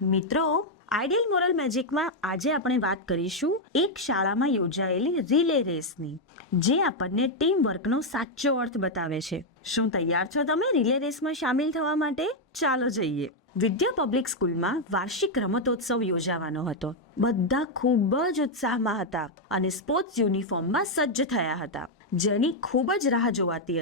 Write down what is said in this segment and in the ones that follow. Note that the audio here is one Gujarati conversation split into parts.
મિત્રો, આઈડિયલ મોરલ મેજિકમાં આજે આપણે વાત કરીશું એક શાળામાં યોજાયેલી રિલે રેસની, જે આપણને ટીમ વર્કનો સાચો અર્થ બતાવે છે. શું તૈયાર છો તમે રિલે રેસમાં સામેલ થવા માટે? ચાલો જઈએ. વિદ્યા પબ્લિક સ્કૂલમાં વાર્ષિક રમતોત્સવ યોજાવાનો હતો. બધા ખૂબ જ ઉત્સાહમાં હતા અને સ્પોર્ટ્સ યુનિફોર્મમાં સજ્જ થયા હતા. જેની ખૂબ જ રાહ જોવાતી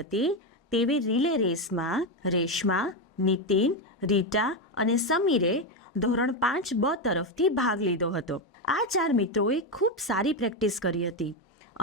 હતી તેવી રિલે રેસમાં રેશમા, નીતિન, રીટા અને સમીરે ધોરણ 5B તરફથી ભાગ લીધો હતો. આ 4 મિત્રોએ ખૂબ સારી પ્રેક્ટિસ કરી હતી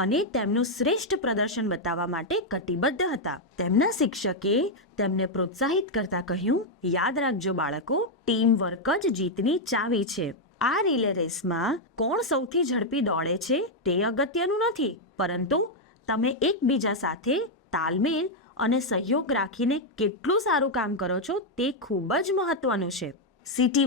અને તેમનું શ્રેષ્ઠ પ્રદર્શન બતાવવા માટે કટિબદ્ધ હતા. તેમના શિક્ષકે તેમને પ્રોત્સાહિત કરતા કહ્યું, યાદ રાખજો બાળકો, ટીમ વર્ક જ જીતની ચાવી છે. આ રિલે રેસમાં કોણ સૌથી ઝડપી દોડે છે તે અગત્યનું નથી, પરંતુ તમે એકબીજા સાથે તાલમેલ અને સહયોગ રાખીને કેટલું સારું કામ કરો છો તે ખૂબ જ મહત્વનું છે. સીટી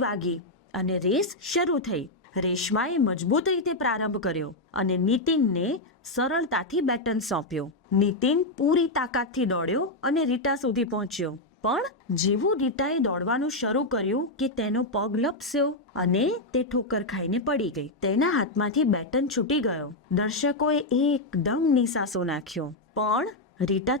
વાગી અને રેસ શરૂ થઈ. રેશમાએ મજબૂત રીતે પ્રારંભ કર્યો અને નીતિનને સરળતાથી બેટન સોંપ્યો. નીતિન પૂરી તાકાતથી દોડ્યો અને રીટા સુધી પહોંચ્યો. પણ જેવું રીટાએ દોડવાનું શરૂ કર્યું કે તેનો પગ લપસ્યો અને તે ઠોકર ખાઈને પડી ગઈ. તેના હાથમાંથી બેટન છૂટી ગયો. દર્શકોએ એકદમ નિસાસો નાખ્યો. પણ રીટા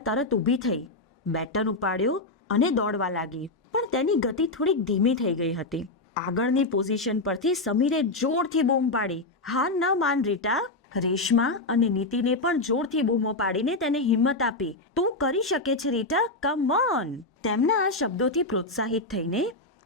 તરત ઊભી થઈ, બેટન ઉપાડ્યો અને દોડવા લાગી. પણ તેની ગતિ થોડીક ધીમી થઈ ગઈ હતી. આગળની પોઝિશન પરથી સમીરે જોરથી બૂમ પાડી, હાર ન માન રીટા. રેશમા અને નીતિને પણ જોરથી બૂમો પાડીને તેને હિંમત આપી. તું કરી શકે છે રીટા, કમ ઓન. તેમના આ શબ્દોથી પ્રોત્સાહિત થઈને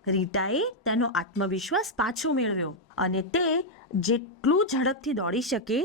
રીટાએ તેનો આત્મવિશ્વાસ પાછો મેળવ્યો અને તે જેટલું ઝડપથી દોડી શકે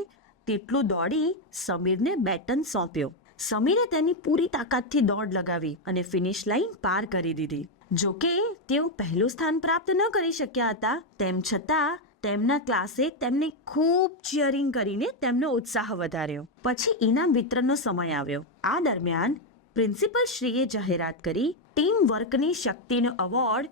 તેટલું દોડી સમીરને બેટન સોંપ્યો. સમીરે તેની પૂરી તાકાતથી દોડ લગાવી અને ફિનિશ લાઈન પાર કરી દીધી. જોકે તેઓ પહેલું સ્થાન પ્રાપ્ત ન કરી શક્યા હતા, તેમ છતાં તેમના ક્લાસે તેમને ખૂબ ચીયરિંગ કરીને તેમનો ઉત્સાહ વધાર્યો. પછી ઇનામ વિતરણનો સમય આવ્યો. આ દરમિયાન પ્રિન્સિપલ શ્રીએ જાહેરાત કરી, ટીમ વર્કની શક્તિનો એવોર્ડ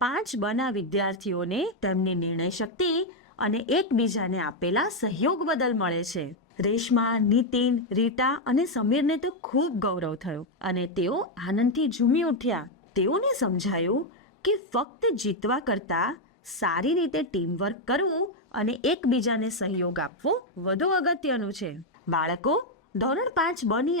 5Bના વિદ્યાર્થીઓને તેમની નિર્ણય શક્તિ અને એકબીજાને આપેલા સહયોગ બદલ મળે છે. રેશમા, નીતિન, રીટા અને સમીરને તો ખૂબ ગૌરવ થયો અને તેઓ આનંદથી ઝૂમી ઉઠ્યા. તેઓને સમજાયું કે ફક્ત જીતવા કરતાં સારી રીતે ટીમવર્ક કરવું અને એકબીજાને સહયોગ આપવો વધુ અગત્યનું છે. બાળકો, ધોરણ 5Bની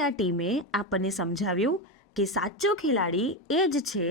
આ ટીમે આપણને સમજાવ્યું કે સાચો ખેલાડી એ જ છે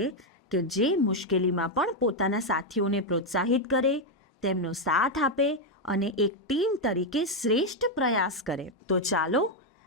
કે જે મુશ્કેલીમાં પણ પોતાના સાથીઓને પ્રોત્સાહિત કરે, તેમનો સાથ આપે અને એક ટીમ તરીકે શ્રેષ્ઠ પ્રયાસ કરે. તો ચાલો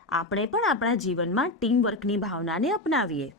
આપણે પણ આપણા જીવનમાં ટીમવર્કની ભાવનાને અપનાવીએ.